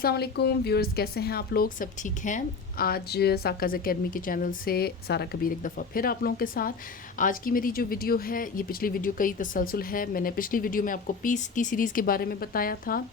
अस्सलाम वालेकुम व्यूअर्स, कैसे हैं आप लोग? सब ठीक हैं? आज साकाज़ एकेडमी के चैनल से सारा कबीर एक दफ़ा फिर आप लोगों के साथ। आज की मेरी जो वीडियो है ये पिछली वीडियो का ही तसलसल है। मैंने पिछली वीडियो में आपको पीस की सीरीज़ के बारे में बताया था,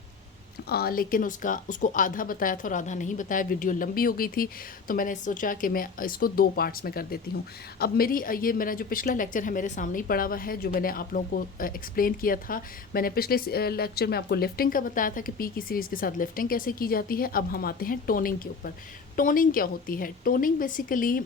लेकिन उसको आधा बताया था और आधा नहीं बताया। वीडियो लंबी हो गई थी तो मैंने सोचा कि मैं इसको 2 पार्ट्स में कर देती हूँ। अब ये मेरा जो पिछला लेक्चर है मेरे सामने ही पड़ा हुआ है, जो मैंने आप लोगों को एक्सप्लेन किया था। मैंने पिछले लेक्चर में आपको लिफ्टिंग का बताया था कि पी की सीरीज़ के साथ लिफ्टिंग कैसे की जाती है। अब हम आते हैं टोनिंग के ऊपर। टोनिंग क्या होती है? टोनिंग बेसिकली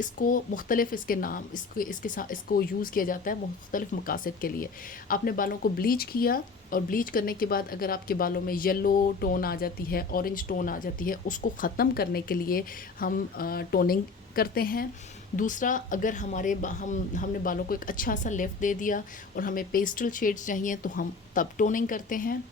इसको मुख्तलिफ इसके नाम इसके साथ इसको यूज़ किया जाता है मुख्तलिफ मकासद के लिए। आपने बालों को ब्लीच किया और ब्लीच करने के बाद अगर आपके बालों में येलो टोन आ जाती है, ऑरेंज टोन आ जाती है, उसको ख़त्म करने के लिए हम टोनिंग करते हैं। दूसरा, अगर हमने बालों को एक अच्छा सा लिफ्ट दे दिया और हमें पेस्टल शेड्स चाहिए तो हम तब टोनिंग करते हैं।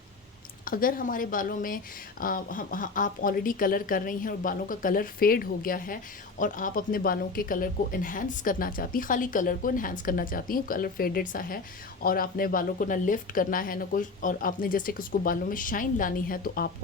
अगर हमारे बालों में आप ऑलरेडी कलर कर रही हैं और बालों का कलर फेड हो गया है और आप अपने बालों के कलर को इन्हेंस करना चाहती हैं, खाली कलर को इन्हेंस करना चाहती हैं, कलर फेडेड सा है और आपने बालों को ना लिफ्ट करना है ना कुछ, और आपने जैसे कि उसको बालों में शाइन लानी है, तो आप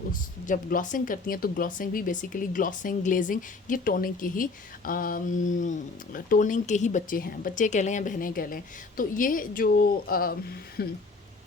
जब ग्लॉसिंग करती हैं तो ग्लॉसिंग भी बेसिकली ग्लॉसिंग ग्लेजिंग ये टोनिंग के ही बच्चे कह लें या बहनें कह लें। तो ये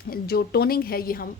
जो टोनिंग है ये हम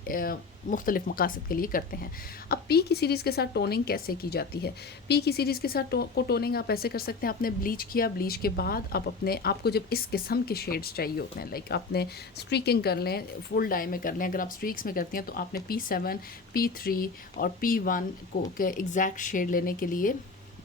मुख्तलिफ़ मकासद के लिए करते हैं। अब पी की सीरीज़ के साथ टोनिंग कैसे की जाती है? पी की सीरीज़ के साथ टोनिंग आप ऐसे कर सकते हैं। आपने ब्लीच किया, ब्लीच के बाद आपको जब इस किस्म के शेड्स चाहिए होते हैं, लाइक आपने स्ट्रीकिंग कर लें, फुल डाई में कर लें, अगर आप स्ट्रीक्स में करती हैं तो आपने P7, P3 और P1 को के एग्जैक्ट शेड लेने के लिए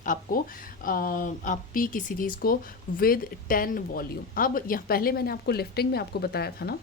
आप पी की सीरीज़ को विद 10 वॉल्यूम। अब यहाँ पहले मैंने आपको लिफ्टिंग में आपको बताया था ना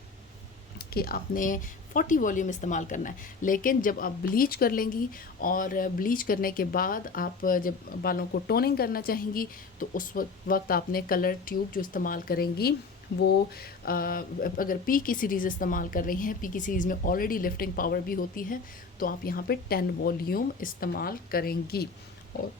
कि आपने 40 वॉल्यूम इस्तेमाल करना है, लेकिन जब आप ब्लीच कर लेंगी और ब्लीच करने के बाद आप जब बालों को टोनिंग करना चाहेंगी तो उस वक्त आपने कलर ट्यूब जो इस्तेमाल करेंगी वो अगर पी की सीरीज़ इस्तेमाल कर रही हैं, पी की सीरीज़ में ऑलरेडी लिफ्टिंग पावर भी होती है, तो आप यहाँ पे 10 वॉल्यूम इस्तेमाल करेंगी और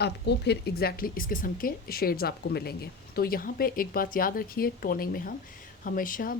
आपको फिर एग्जैक्टली इस किस्म के शेड्स आपको मिलेंगे। तो यहाँ पे एक बात याद रखिए, टोनिंग में हम हमेशा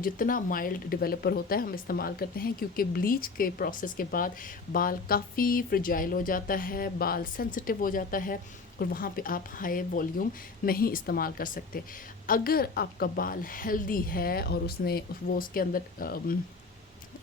जितना माइल्ड डेवलपर होता है हम इस्तेमाल करते हैं, क्योंकि ब्लीच के प्रोसेस के बाद बाल काफ़ी फ्रिजाइल हो जाता है, बाल सेंसिटिव हो जाता है और वहाँ पे आप हाई वॉल्यूम नहीं इस्तेमाल कर सकते। अगर आपका बाल हेल्दी है और उसके अंदर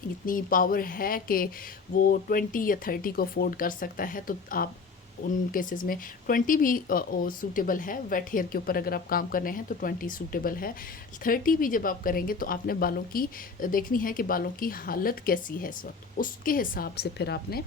इतनी पावर है कि वो 20 या 30 को अफोर्ड कर सकता है, तो आप उन केसेस में 20 भी सूटेबल है। वेट हेयर के ऊपर अगर आप काम कर रहे हैं तो 20 सूटेबल है। 30 भी जब आप करेंगे तो आपने बालों की देखनी है कि बालों की हालत कैसी है इस वक्त, उसके हिसाब से फिर आपने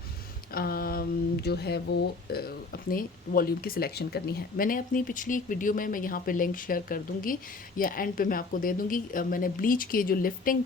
जो है वो अपने वॉल्यूम की सिलेक्शन करनी है। मैंने अपनी पिछली एक वीडियो में, मैं यहाँ पे लिंक शेयर कर दूँगी या एंड पे मैं आपको दे दूँगी, मैंने ब्लीच के जो लिफ्टिंग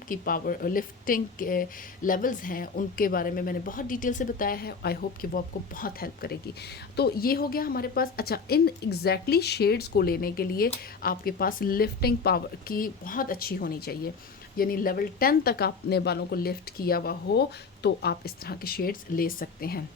के लेवल्स हैं उनके बारे में मैंने बहुत डिटेल से बताया है। आई होप कि वो आपको बहुत हेल्प करेगी। तो ये हो गया हमारे पास। अच्छा, इन एग्जैक्टली शेड्स को लेने के लिए आपके पास लिफ्टिंग पावर की बहुत अच्छी होनी चाहिए, यानी लेवल 10 तक आपने बालों को लिफ्ट किया हुआ हो तो आप इस तरह के शेड्स ले सकते हैं।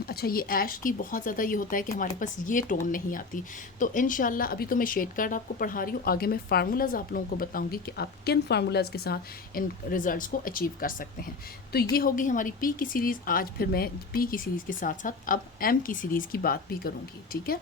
अच्छा, ये ऐश की बहुत ज़्यादा ये होता है कि हमारे पास ये टोन नहीं आती, तो इंशाल्लाह अभी तो मैं शेड कार्ड आपको पढ़ा रही हूँ, आगे मैं फार्मूलाज आप लोगों को बताऊंगी कि आप किन फार्मूलाज के साथ इन रिज़ल्ट्स को अचीव कर सकते हैं। तो ये होगी हमारी पी की सीरीज़। आज फिर मैं पी की सीरीज़ के साथ साथ अब एम की सीरीज़ की बात भी करूँगी, ठीक है।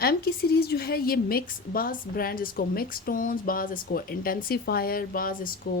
एम की सीरीज़ जो है ये मिक्स, बाज़ ब्रांड्स इसको मिक्स टोन्स, बाज़ इसको इंटेंसीफायर, बाज़ इसको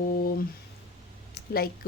लाइक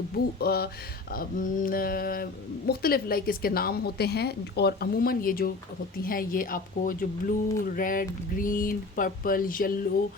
मुख्तलिफ लाइक इसके नाम होते हैं। और अमूमन ये जो होती हैं ये आपको जो blue, red, green, purple, yellow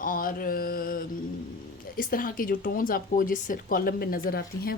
और इस तरह के जो टोन्स आपको जिस कॉलम में नज़र आती हैं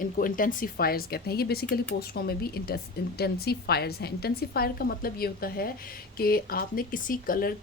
इनको इंटेंसीफायर्स कहते हैं। ये बेसिकली पोस्टकॉम में भी इंटेंसीफायर्स हैं। इंटेंसीफायर का मतलब ये होता है कि आपने किसी कलर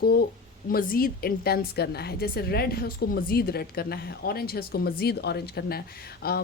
को मज़ीद इंटेंस करना है। जैसे रेड है उसको मज़ीद रेड करना है, ऑरेंज है उसको मज़ीद ऑरेंज करना है,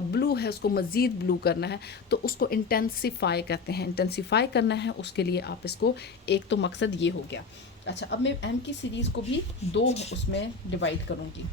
ब्लू है उसको मज़ीद ब्लू करना है, तो उसको इंटेंसीफाई कहते हैं। इंटेंसीफाई करना है उसके लिए आप इसको, एक तो मकसद ये हो गया। अच्छा, अब मैं एम की सीरीज़ को भी 2 उसमें डिवाइड करूँगी।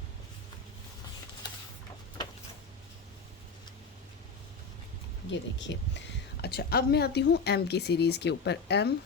ये देखिए। अच्छा, अब मैं आती हूँ एम की सीरीज़ के ऊपर। एम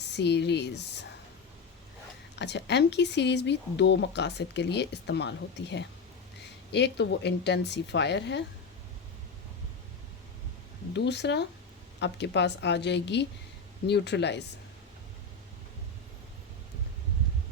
सीरीज़, अच्छा, एम की सीरीज़ भी दो मकासद के लिए इस्तेमाल होती है। एक तो वो इंटेंसिफायर है, दूसरा आपके पास आ जाएगी न्यूट्रलाइज।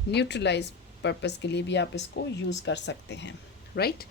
न्यूट्रलाइज पर्पस के लिए भी आप इसको यूज़ कर सकते हैं, राइट।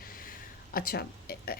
अच्छा,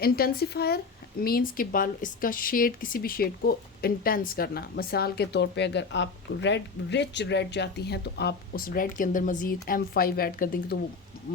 इंटेंसिफायर मींस कि बाल इसका शेड, किसी भी शेड को इंटेंस करना। मिसाल के तौर पे अगर आप रेड, रिच रेड चाहती हैं तो आप उस रेड के अंदर मज़ीद M5 ऐड कर देंगे तो वो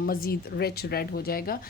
मज़ीद रिच रेड हो जाएगा।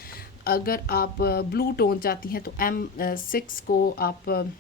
अगर आप ब्लू टोन चाहती हैं तो M6 को आप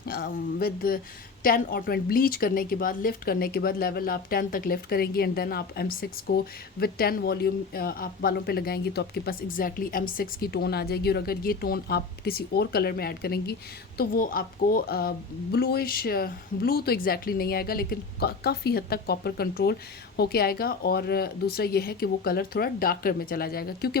विद 10 और 20 ब्लीच करने के बाद, लिफ्ट करने के बाद लेवल आप 10 तक लिफ्ट करेंगी एंड देन आप M6 को विद 10 वॉल्यूम आप बालों पे लगाएंगी तो आपके पास एग्जैक्टली M6 की टोन आ जाएगी। और अगर ये टोन आप किसी और कलर में ऐड करेंगी तो वो आपको ब्लूइश, ब्लू तो एग्जैक्टली नहीं आएगा लेकिन काफ़ी हद तक कॉपर कंट्रोल होके आएगा। और दूसरा ये है कि वो कलर थोड़ा डार्कर में चला जाएगा, क्योंकि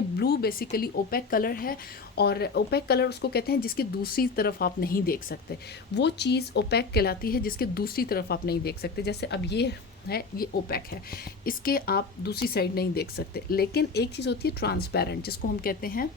ब्लू बेसिकली ओपेक कलर है और ओपेक कलर उसको कहते हैं जिसकी दूसरी तरफ आप नहीं देख सकते। वो चीज़ ओपेक कहलाती है जिसके दूसरी तरफ आप नहीं देख सकते। जैसे अब ये है, ये ओपेक है, इसके आप दूसरी साइड नहीं देख सकते। लेकिन एक चीज़ होती है ट्रांसपेरेंट, जिसको हम कहते हैं,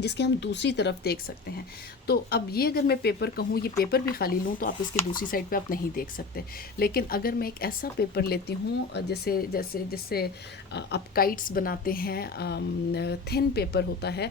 जिसके हम दूसरी तरफ देख सकते हैं। तो अब ये अगर मैं पेपर कहूँ, ये पेपर भी खाली लूँ तो आप इसकी दूसरी साइड पे आप नहीं देख सकते। लेकिन अगर मैं एक ऐसा पेपर लेती हूँ जैसे जैसे जैसे आप काइट्स बनाते हैं, थिन पेपर होता है,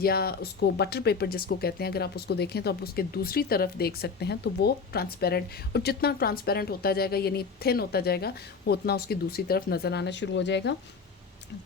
या उसको बटर पेपर जिसको कहते हैं, अगर आप उसको देखें तो आप उसके दूसरी तरफ देख सकते हैं, तो वो ट्रांसपेरेंट, और जितना ट्रांसपेरेंट होता जाएगा यानी थिन होता जाएगा वो उतना उसकी दूसरी तरफ नज़र आना शुरू हो जाएगा।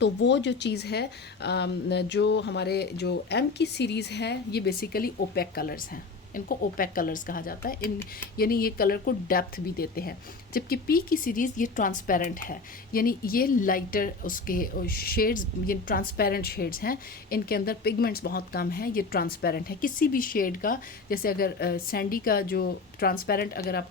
तो वो जो चीज़ है, जो हमारे जो एम की सीरीज़ है, ये बेसिकली ओपेक कलर्स हैं, इनको ओपेक कलर्स कहा जाता है। इन यानी ये कलर को डेप्थ भी देते हैं। जबकि पी की सीरीज़ ये ट्रांसपेरेंट है, यानी ये लाइटर उसके शेड्स, ये ट्रांसपेरेंट शेड्स हैं, इनके अंदर पिगमेंट्स बहुत कम हैं, ये ट्रांसपेरेंट है किसी भी शेड का। जैसे अगर सैंडी का जो ट्रांसपेरेंट अगर आप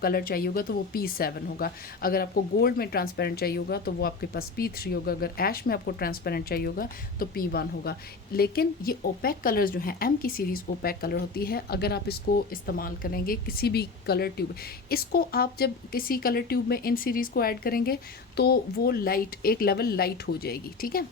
कलर चाहिए होगा तो वो P7 होगा, अगर आपको गोल्ड में ट्रांसपेरेंट चाहिए होगा तो वो आपके पास P3 होगा, अगर ऐश में आपको ट्रांसपेरेंट चाहिए होगा तो P1 होगा। लेकिन ये ओपेक कलर्स जो हैं, एम की सीरीज़ ओपेक कलर होती है। अगर आप इसको इस्तेमाल करेंगे किसी भी कलर ट्यूब, इसको आप जब किसी कलर ट्यूब में इन सीरीज़ को ऐड करेंगे तो वो लाइट, एक लेवल लाइट हो जाएगी, ठीक है।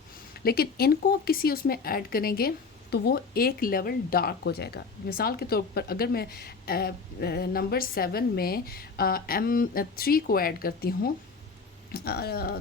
लेकिन इनको आप किसी उसमें ऐड करेंगे तो वो एक लेवल डार्क हो जाएगा। मिसाल के तौर पर अगर मैं नंबर 7 में M3 को ऐड करती हूँ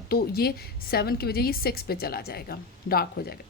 तो ये 7 की वजह ये 6 पे चला जाएगा, डार्क हो जाएगा।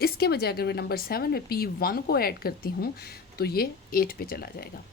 इसके बजाय अगर मैं नंबर 7 में P1 को ऐड करती हूँ तो ये 8 पे चला जाएगा,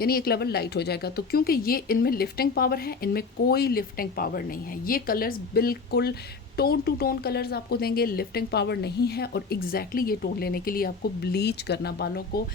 यानी एक लेवल लाइट हो जाएगा। तो क्योंकि ये इनमें लिफ्टिंग पावर है, इनमें कोई लिफ्टिंग पावर नहीं है। ये कलर्स बिल्कुल टोन टू टोन कलर्स आपको देंगे, लिफ्टिंग पावर नहीं है। और एग्जैक्टली ये टोन लेने के लिए आपको ब्लीच करना, बालों को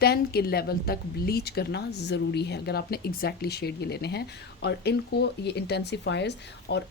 10 के लेवल तक ब्लीच करना ज़रूरी है अगर आपने एग्जैक्टली शेड ये लेने हैं। और इनको ये इंटेंसिफायर्स, और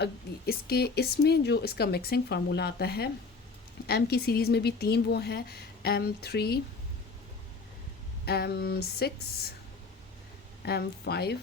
इसमें जो इसका मिक्सिंग फार्मूला आता है, एम की सीरीज़ में भी 3 वो हैं, M3, M6, M5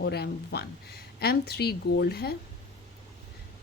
और M1। M3 गोल्ड है,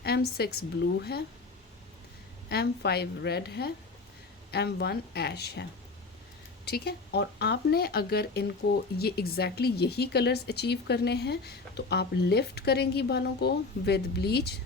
M6 ब्लू है, M5 रेड है, M1 ऐश है, ठीक है। और आपने अगर इनको ये एग्जैक्टली यही कलर्स अचीव करने हैं तो आप लिफ्ट करेंगी बालों को विद ब्लीच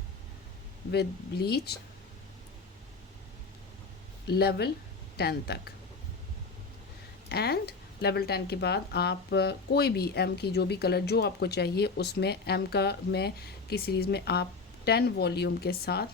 लेवल 10 तक। एंड लेवल 10 के बाद आप कोई भी एम की जो भी कलर जो आपको चाहिए उसमें एम की सीरीज़ में आप 10 वॉल्यूम के साथ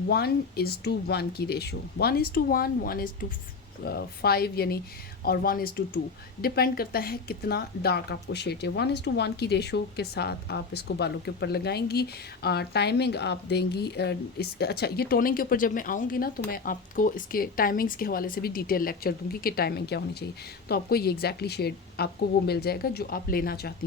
1:1 की रेशो, 1:1, 1:5 यानी, और 1:2 डिपेंड करता है कितना डार्क आपको शेड चाहिए। 1:1 की रेशो के साथ आप इसको बालों के ऊपर लगाएंगी। टाइमिंग आप देंगी अच्छा, ये टोनिंग के ऊपर जब मैं आऊँगी ना तो मैं आपको इसके टाइमिंग्स के हवाले से भी डिटेल लेक्चर दूंगी कि टाइमिंग क्या होनी चाहिए। तो आपको ये एग्जैक्टली शेड आपको वो मिल जाएगा जो आप लेना चाहती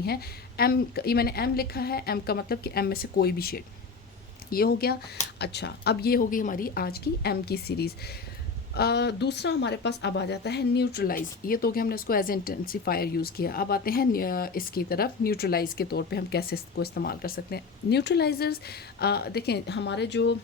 हैं। एम, ये मैंने एम लिखा है, एम का मतलब कि एम में से कोई भी शेड, ये हो गया। अच्छा, अब ये हो गई हमारी आज की एम की सीरीज़। दूसरा हमारे पास अब आ जाता है न्यूट्रलाइज। ये तो कि हमने इसको एज इंटेंसिफायर यूज़ किया। अब आते हैं इसकी तरफ, न्यूट्रलाइज के तौर पे हम कैसे इसको इस्तेमाल कर सकते हैं। न्यूट्रलाइजर्स देखें, हमारे जो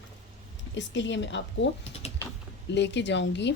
इसके लिए मैं आपको लेके जाऊंगी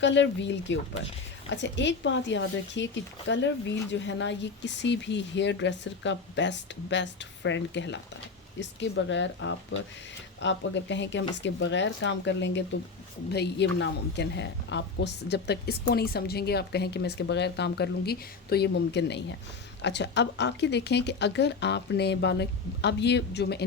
कलर व्हील के ऊपर। अच्छा, एक बात याद रखिए कि कलर व्हील जो है ना, ये किसी भी हेयर ड्रेसर का बेस्ट बेस्ट फ्रेंड कहलाता है। इसके बगैर आप अगर कहें कि हम इसके बगैर काम कर लेंगे तो भाई ये नामुमकिन है। आपको जब तक इसको नहीं समझेंगे, आप कहें कि मैं इसके बगैर काम कर लूँगी, तो ये मुमकिन नहीं है। अच्छा, अब आके देखें कि अगर आपने बालों, अब ये जो मैं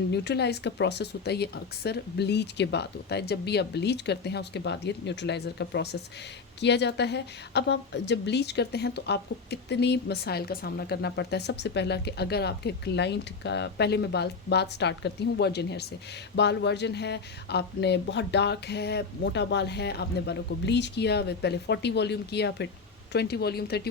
न्यूट्रलाइज़ का प्रोसेस होता है, ये अक्सर ब्लीच के बाद होता है। जब भी आप ब्लीच करते हैं उसके बाद ये न्यूट्रलाइज़र का प्रोसेस किया जाता है। अब आप जब ब्लीच करते हैं तो आपको कितनी मसाइल का सामना करना पड़ता है। सबसे पहला कि अगर आपके क्लाइंट का, पहले मैं बात स्टार्ट करती हूँ वर्जिन हेयर से। बाल वर्जिन है, आपने बहुत डार्क है, मोटा बाल है, आपने बालों को ब्लीच किया, पहले 40 वॉल्यूम किया, फिर 20 वॉल्यूम 30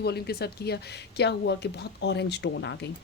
वॉल्यूम के साथ किया, क्या हुआ कि बहुत ऑरेंज टोन आ गई।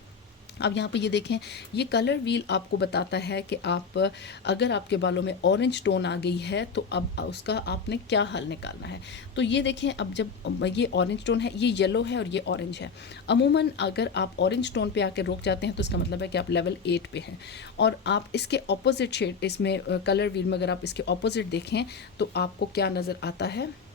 अब यहाँ पे ये देखें, ये कलर व्हील आपको बताता है कि आप, अगर आपके बालों में ऑरेंज टोन आ गई है तो अब उसका आपने क्या हल निकालना है। तो ये देखें, अब जब ये ऑरेंज टोन है, ये येलो है और ये ऑरेंज है। अमूमन अगर आप ऑरेंज टोन पे आके रुक जाते हैं तो इसका मतलब है कि आप लेवल 8 पे हैं। और आप इसके ऑपोजिट शेड, इसमें कलर व्हील में अगर आप इसके ऑपोजिट देखें तो आपको क्या नज़र आता है,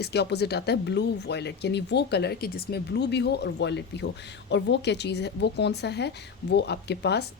इसके ऑपोजिट आता है ब्लू वॉयलेट, यानी वो कलर कि जिसमें ब्लू भी हो और वॉयलेट भी हो। और वो क्या चीज़ है, वो कौन सा है, वो आपके पास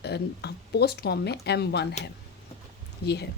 पोस्ट कॉम में M1 है। ये है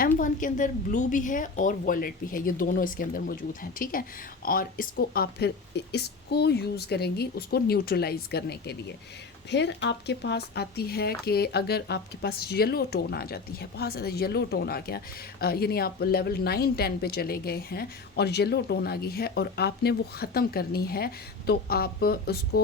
M1 के अंदर ब्लू भी है और वॉयलेट भी है, ये दोनों इसके अंदर मौजूद हैं, ठीक है। और इसको आप फिर इसको यूज़ करेंगी उसको न्यूट्रलाइज़ करने के लिए। फिर आपके पास आती है कि अगर आपके पास येलो टोन आ जाती है, बहुत ज़्यादा येलो टोन आ गया, यानी आप लेवल 9-10 पे चले गए हैं और येलो टोन आ गई है और आपने वो ख़त्म करनी है, तो आप उसको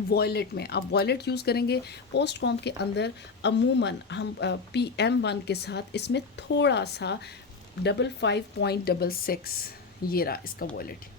वॉयलेट में आप वॉयलेट यूज़ करेंगे। पोस्ट कॉम के अंदर अमूमन हम PM1 के साथ इसमें थोड़ा सा 55.66, ये रहा इसका वॉयलेट,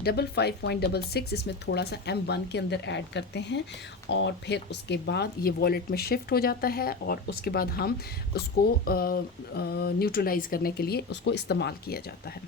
55.66 इसमें थोड़ा सा M1 के अंदर ऐड करते हैं और फिर उसके बाद ये वॉलेट में शिफ्ट हो जाता है और उसके बाद हम उसको न्यूट्रलाइज़ करने के लिए उसको इस्तेमाल किया जाता है।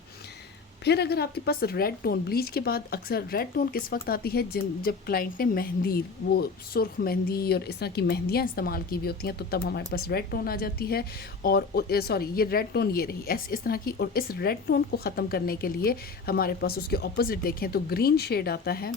फिर अगर आपके पास रेड टोन, ब्लीच के बाद अक्सर रेड टोन किस वक्त आती है, जब क्लाइंट ने मेहंदी, वो सुर्ख मेहंदी और इस तरह की मेहंदियाँ इस्तेमाल की हुई होती हैं, तो तब हमारे पास रेड टोन आ जाती है। और सॉरी, ये रेड टोन ये रही इस तरह की। और इस रेड टोन को ख़त्म करने के लिए हमारे पास उसके ऑपोजिट देखें तो ग्रीन शेड आता है,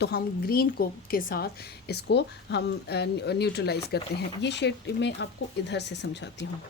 तो हम ग्रीन को के साथ इसको हम न्यूट्रलाइज़ करते हैं। ये शेड मैं आपको इधर से समझाती हूँ,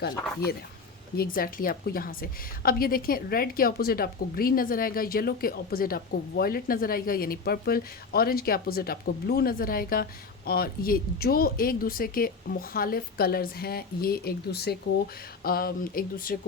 कलर ये रहे, ये एग्जैक्टली आपको यहाँ से। अब ये देखें, रेड के अपोजिट आपको ग्रीन नज़र आएगा, येलो के अपोजिट आपको वॉयलेट नज़र आएगा यानी पर्पल, ऑरेंज के अपोजिट आपको ब्लू नज़र आएगा। और ये जो एक दूसरे के मुखालिफ कलर्स हैं, ये एक दूसरे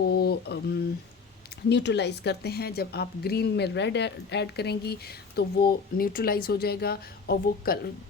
को न्यूट्रलाइज़ करते हैं। जब आप ग्रीन में रेड ऐड करेंगी तो वो न्यूट्रलाइज़ हो जाएगा और वो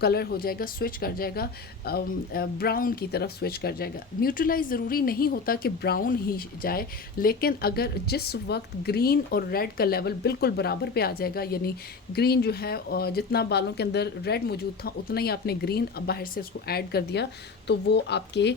कलर हो जाएगा, स्विच कर जाएगा, ब्राउन की तरफ स्विच कर जाएगा। न्यूट्रलाइज़ ज़रूरी नहीं होता कि ब्राउन ही जाए, लेकिन अगर जिस वक्त ग्रीन और रेड का लेवल बिल्कुल बराबर पे आ जाएगा, यानी ग्रीन जो है जितना बालों के अंदर रेड मौजूद था उतना ही आपने ग्रीन बाहर से उसको ऐड कर दिया, तो वो आपके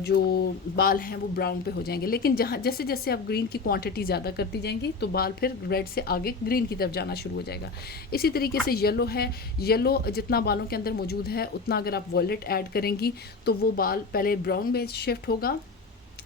जो बाल हैं वो ब्राउन पे हो जाएंगे। लेकिन जैसे जैसे आप ग्रीन की क्वांटिटी ज़्यादा करती जाएंगी तो बाल फिर रेड से आगे ग्रीन की तरफ जाना शुरू हो जाएगा। इसी तरीके से येलो है, येलो जितना बालों के अंदर मौजूद है उतना अगर आप वॉयलेट ऐड करेंगी तो वो बाल पहले ब्राउन में शिफ्ट होगा,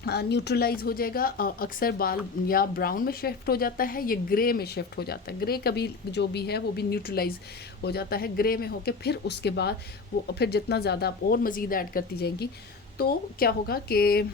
न्यूट्रलाइज़ हो जाएगा। अक्सर बाल या ब्राउन में शिफ्ट हो जाता है या ग्रे में शिफ्ट हो जाता है, ग्रे का भी जो भी है वो भी न्यूट्रलाइज़ हो जाता है ग्रे में होकर। फिर उसके बाद वो फिर जितना ज़्यादा आप और मज़ीद ऐड करती जाएंगी तो क्या होगा कि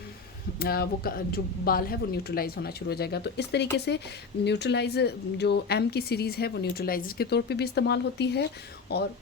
वो जो बाल है वो न्यूट्रलाइज़ होना शुरू हो जाएगा। तो इस तरीके से न्यूट्रलाइज़ जो M की सीरीज़ है वो न्यूट्रलाइज़र के तौर पे भी इस्तेमाल होती है। और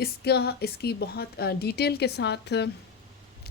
इसकी बहुत डिटेल के साथ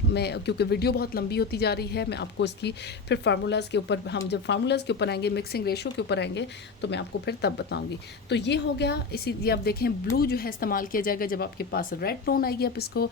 मैं, क्योंकि वीडियो बहुत लंबी होती जा रही है, मैं आपको इसकी फिर फार्मूलाज़ के ऊपर, हम जब फार्मूलाज़ के ऊपर आएंगे, मिक्सिंग रेशो के ऊपर आएंगे, तो मैं आपको फिर तब बताऊंगी। तो ये हो गया। इसी ये आप देखें, ब्लू जो है इस्तेमाल किया जाएगा जब आपके पास रेड टोन आएगी, आप इसको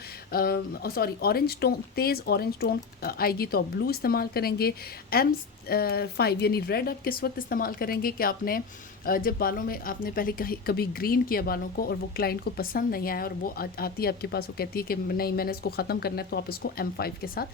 सॉरी ऑरेंज टोन, तेज़ ऑरेंज टोन आएगी तो आप ब्लू इस्तेमाल करेंगे। M5 यानी रेड आप किस वक्त इस्तेमाल करेंगे कि आपने जब बालों में आपने पहले कभी ग्रीन किया बालों को और वो क्लाइंट को पसंद नहीं आया और वो आती है आपके पास, वो कहती है कि नहीं मैंने इसको ख़त्म करना है, तो आप इसको M5 के साथ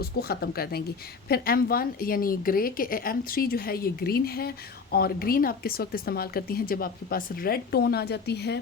उसको ख़त्म कर देंगी। फिर M1 यानी ग्रे के, M3 जो है ये ग्रीन है। और ग्रीन आप किस वक्त इस्तेमाल करती हैं, जब आपके पास रेड टोन आ जाती है।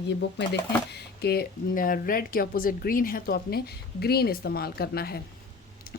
ये बुक में देखें कि रेड के अपोजिट ग्रीन है तो आपने ग्रीन इस्तेमाल करना है।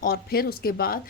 और फिर उसके बाद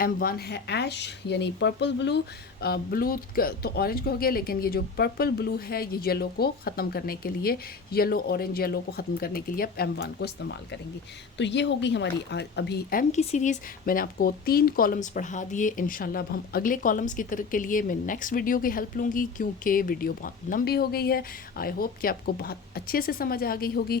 M1 है ऐश यानी पर्पल ब्लू। ब्लू तो ऑरेंज को हो गया, लेकिन ये जो पर्पल ब्लू है ये येलो को ख़त्म करने के लिए, येलो ऑरेंज येलो को ख़त्म करने के लिए आप M1 को इस्तेमाल करेंगी। तो ये होगी हमारी अभी M की सीरीज़। मैंने आपको 3 कॉलम्स पढ़ा दिए। इंशाल्लाह अब हम अगले कॉलम्स की तरफ के लिए मैं नेक्स्ट वीडियो की हेल्प लूँगी, क्योंकि वीडियो बहुत लंबी हो गई है। आई होप कि आपको बहुत अच्छे से समझ आ गई होगी।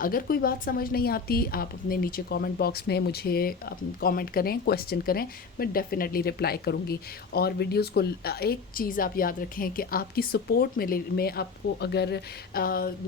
अगर कोई बात समझ नहीं आती, आप अपने नीचे कमेंट बॉक्स में मुझे कमेंट करें, क्वेश्चन करें, मैं डेफ़िनेटली रिप्लाई करूँगी। और वीडियोस को एक चीज़ आप याद रखें कि आपकी सपोर्ट में आपको अगर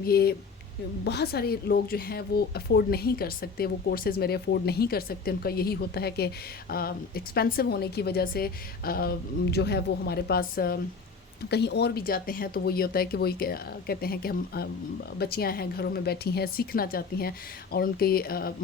ये बहुत सारे लोग जो हैं वो अफोर्ड नहीं कर सकते, वो कोर्सेज़ मेरे अफोर्ड नहीं कर सकते। उनका यही होता है कि एक्सपेंसिव होने की वजह से जो है वो हमारे पास कहीं और भी जाते हैं, तो वो ये होता है कि वो कहते हैं कि हम बच्चियां हैं, घरों में बैठी हैं, सीखना चाहती हैं और उनकी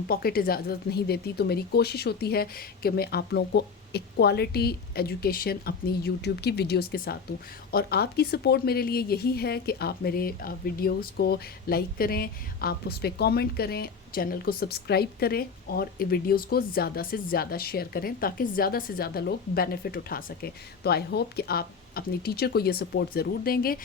पॉकेट इजाज़त नहीं देती। तो मेरी कोशिश होती है कि मैं आप लोगों को एक क्वालिटी एजुकेशन अपनी यूट्यूब की वीडियोस के साथ दूँ। और आपकी सपोर्ट मेरे लिए यही है कि आप मेरे वीडियोस को लाइक करें, आप उस पर कमेंट करें, चैनल को सब्सक्राइब करें और वीडियोस को ज़्यादा से ज़्यादा शेयर करें, ताकि ज़्यादा से ज़्यादा लोग बेनिफिट उठा सकें। तो आई होप कि आप अपनी टीचर को ये सपोर्ट ज़रूर देंगे।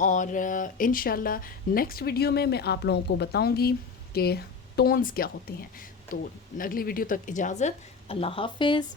और इंशाल्लाह नेक्स्ट वीडियो में मैं आप लोगों को बताऊंगी कि टोन्स क्या होती हैं। तो अगली वीडियो तक इजाज़त। अल्लाह हाफिज़।